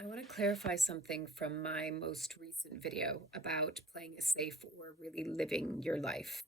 I want to clarify something from my most recent video about playing it safe or really living your life.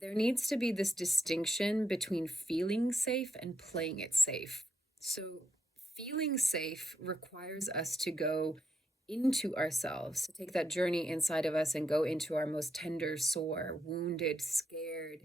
There needs to be this distinction between feeling safe and playing it safe. So, feeling safe requires us to go into ourselves, to take that journey inside of us and go into our most tender, sore, wounded, scared,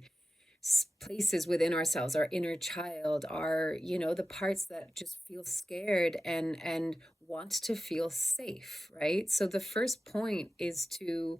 places within ourselves, our inner child, our, the parts that just feel scared and want to feel safe, right? So the first point is to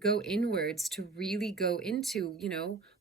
go inwards, to really go into,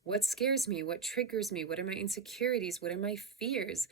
what scares me, what triggers me, what are my insecurities, what are my fears,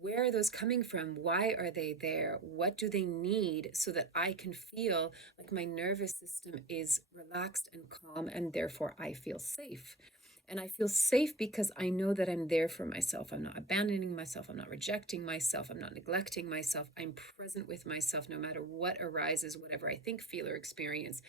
where are those coming from, why are they there, what do they need, so that I can feel like my nervous system is relaxed and calm, and therefore I feel safe. And I feel safe because I know that I'm there for myself. I'm not abandoning myself. I'm not rejecting myself. I'm not neglecting myself. I'm present with myself no matter what arises, whatever I think, feel, or experience.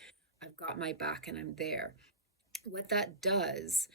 I've got my back and I'm there. What that does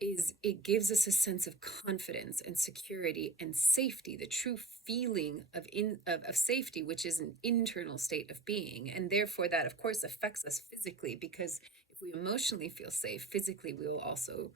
is it gives us a sense of confidence and security and safety, the true feeling of safety, which is an internal state of being. And therefore that of course affects us physically, because if we emotionally feel safe, physically we will also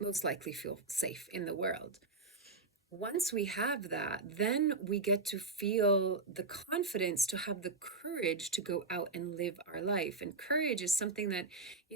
most likely feel safe in the world. Once we have that, then we get to feel the confidence to have the courage to go out and live our life. And courage is something that,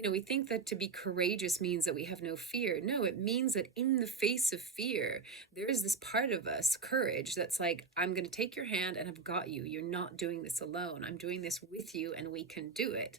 we think that to be courageous means that we have no fear. No, it means that in the face of fear, there is this part of us, courage, that's like, I'm going to take your hand and I've got you. You're not doing this alone. I'm doing this with you and we can do it.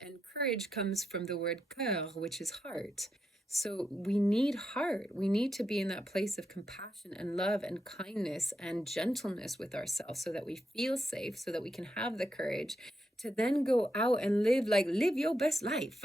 And courage comes from the word cœur, which is heart. So we need heart. We need to be in that place of compassion and love and kindness and gentleness with ourselves so that we feel safe, so that we can have the courage to then go out and live your best life.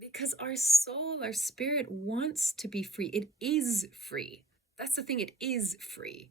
Because our soul, our spirit wants to be free. It is free. That's the thing, it is free.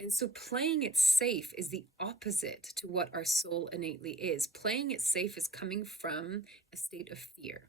And so playing it safe is the opposite to what our soul innately is. Playing it safe is coming from a state of fear.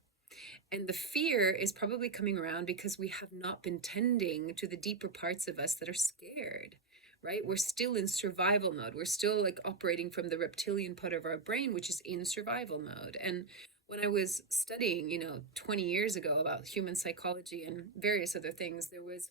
And the fear is probably coming around because we have not been tending to the deeper parts of us that are scared, right? We're still in survival mode. We're still like operating from the reptilian part of our brain, which is in survival mode. And when I was studying, 20 years ago about human psychology and various other things, there was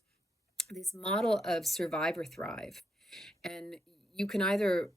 this model of survive or thrive. And you can either,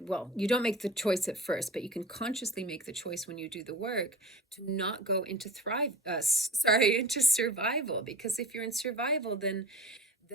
well, you don't make the choice at first, but you can consciously make the choice when you do the work to not go into into survival. Because if you're in survival, then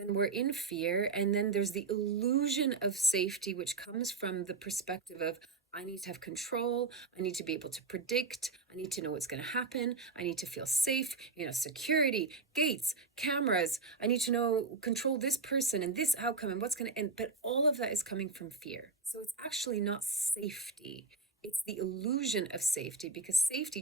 we're in fear, and then there's the illusion of safety, which comes from the perspective of, I need to have control. I need to be able to predict. I need to know what's going to happen. I need to feel safe, security, gates, cameras. I need to know, control this person and this outcome and what's going to end. But all of that is coming from fear. So it's actually not safety. It's the illusion of safety, because safety,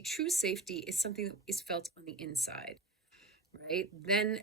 true safety, is something that is felt on the inside, right? Then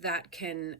that can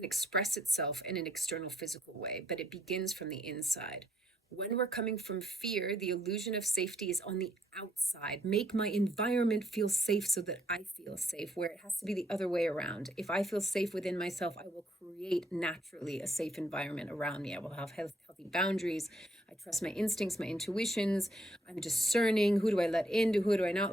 express itself in an external physical way, but it begins from the inside. When we're coming from fear, the illusion of safety is on the outside. Make my environment feel safe so that I feel safe, where it has to be the other way around. If I feel safe within myself, I will create naturally a safe environment around me. I will have healthy boundaries. I trust my instincts, my intuitions. I'm discerning. Who do I let in? Who do I not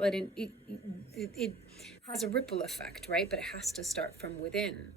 let in? It has a ripple effect, right? But it has to start from within.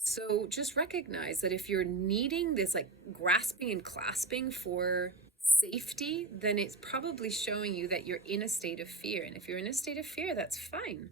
So just recognize that if you're needing this like grasping and clasping for safety, then it's probably showing you that you're in a state of fear. And if you're in a state of fear, that's fine.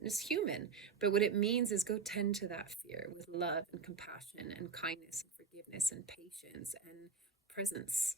It's human. But what it means is go tend to that fear with love and compassion and kindness and forgiveness and patience and presence.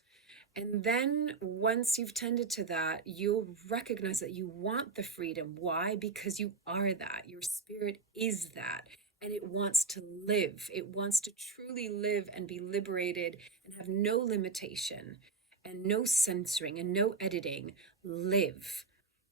And then once you've tended to that, you'll recognize that you want the freedom. Why? Because you are that. Your spirit is that. And it wants to live. It wants to truly live and be liberated and have no limitation and no censoring and no editing. Live.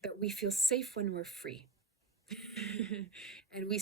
But we feel safe when we're free. And we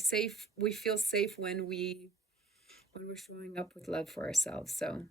feel safe when we're showing up with love for ourselves. So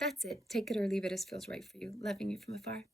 that's it. Take it or leave it as feels right for you. Loving you from afar.